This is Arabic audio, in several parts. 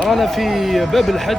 رانا في باب الحد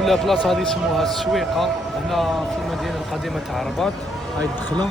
ولا بلاصه هذه يسموها السويقه هنا في المدينه القديمه تاع الرباط. هاي الدخله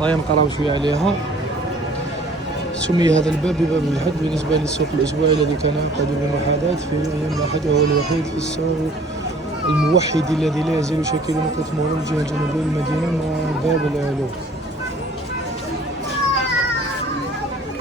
هاي نقراو شويه عليها. سمي هذا الباب بباب الحد بالنسبه للسوق الاسبوعي الذي كان يعقد بالمحاذاة في ايام الاحد، وهو الوحيد في السوق الموحد الذي لا يزال يشكل نقطه مرور الجهه الجنوبيه للمدينه مع باب العلو.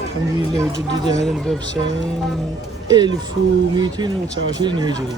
الحمد لله جدد هذا الباب سنة 1229 هجري.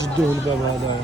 جدوه الباب هذا.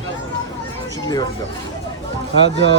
جد لي وحده. هذا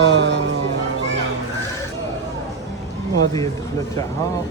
وهذه هي الدخلة تاعها.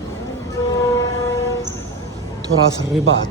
تراث الرباط،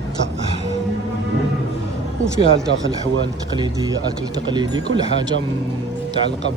وفيها الداخل الحوال تقليدية، أكل تقليدي، كل حاجة متعلقة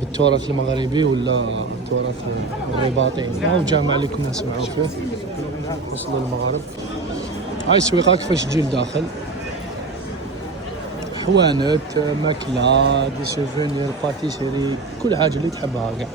بالتراث المغربي ولا التراث الرباطي. هاو جامع لكم نسمعوا فيه. وصلوا المغرب. هاي السويقة كيفاش تجي لداخل، حوانت، ماكلة، دي سوفينير، باتيسيري، كل حاجة اللي تحبها كاع.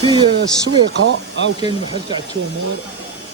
في السويقة أو كاين محل تاع التمور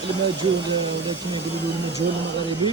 المجهول، ولا كيما يقولوا المجهول المغربي،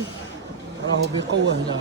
راهو بقوة هنا.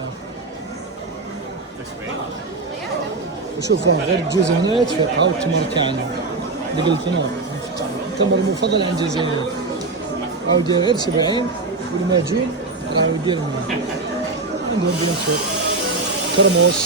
شوف غير تجوز هنا تفيق. هاو التمر تاعنا اللي قلت انا التمر المفضل عند الجزائريين. راهو يدير غير 70، والماجين راهو يدير 100. عندهم بيان سور ترموس،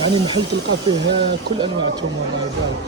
يعني محل تلقى فيه كل انواع التمور. الله يبارك.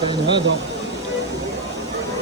كاين هذا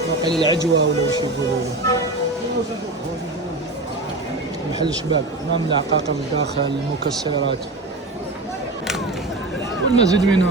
باقي العجوه ولا واش يقولوا له، محل شباب، امام العقاقر الداخل، المكسرات، والمزيد من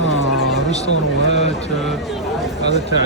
ريستورانات. هذا تاع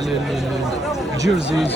الجيرزيز.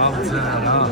عاود زهر،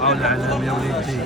عاود العلام يا وليدي.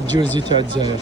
الجيرزي تاع الجزائر.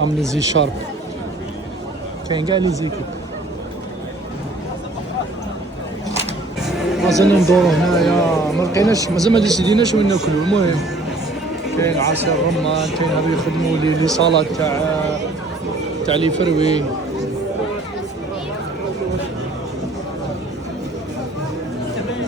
لي زي شارب، كاين كاع لي زيكي. مازلنا ندورو هنايا، ما لقيناش، مازال ما ديسيديناش وين ناكلو. المهم كاين عصير الرمان، كاين هذو يخدموا لي صالات تاع لي فروي.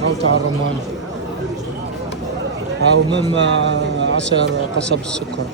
هاو تاع الرمان، هاو مم عصير قصب السكر.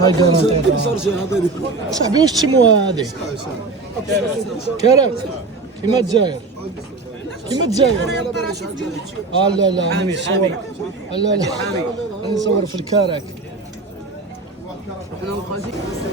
هاي جرانتي صاحبي. واش تسموها هذه؟ كرك كيما الجزائر، كيما الجزائر. لا لا نصور، لا نصور في الكرك.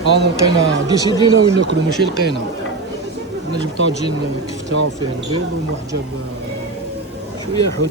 لقينا ديسيدينا وين ناكلو، ماشي لقينا. انا جبت طاجين كفته فيه البيض ومحجب شويه حوت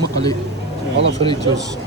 مقلي على فريتوس.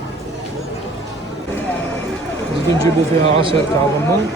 نزيدو نجيبو فيها عصير تاع الرمان.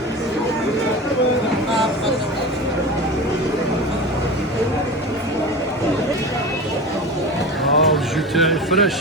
الجو تاعي فريش.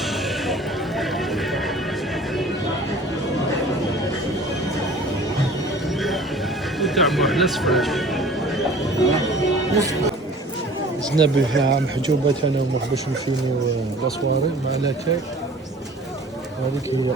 تاع محلس فريش. زدنا بها محجوبات انا وما باش نمشيو لاسواري مع لاتاي. هذيك هو.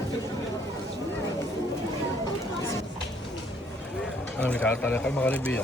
انا على الطريقه المغربيه.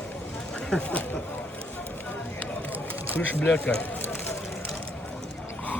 كلش بلاتاي.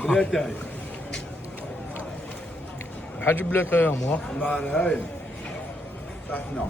بلاتاي. حاجه بلاتاي يا مو. هاي تحتنا.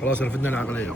خلاص رفدنا العقليه.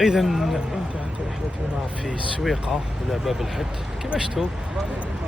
اذا انتهت رحلتنا في السويقه ولا باب الحد. كما شفتوا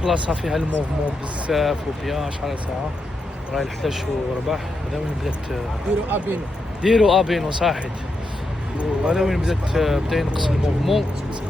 بلاصه فيها الموفمون بزاف وبيان. شحال ساعه راهي ل11 وربع. هذا وين بدات ديروا ابينو صاحت. وهذا وين بدا ينقص الموفمون.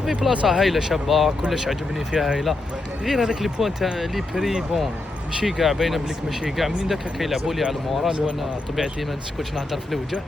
في بلاصه هايله شابه، كلش عجبني فيها هايله. غير هذاك لي بوان تاع لي بري بون ماشي كاع باينه بليك، ماشي كاع منين داك كيلعبوا لي على المورال. وانا طبيعتي ما نسكتش نهضر في الوجه.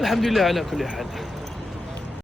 الحمد لله على كل حال.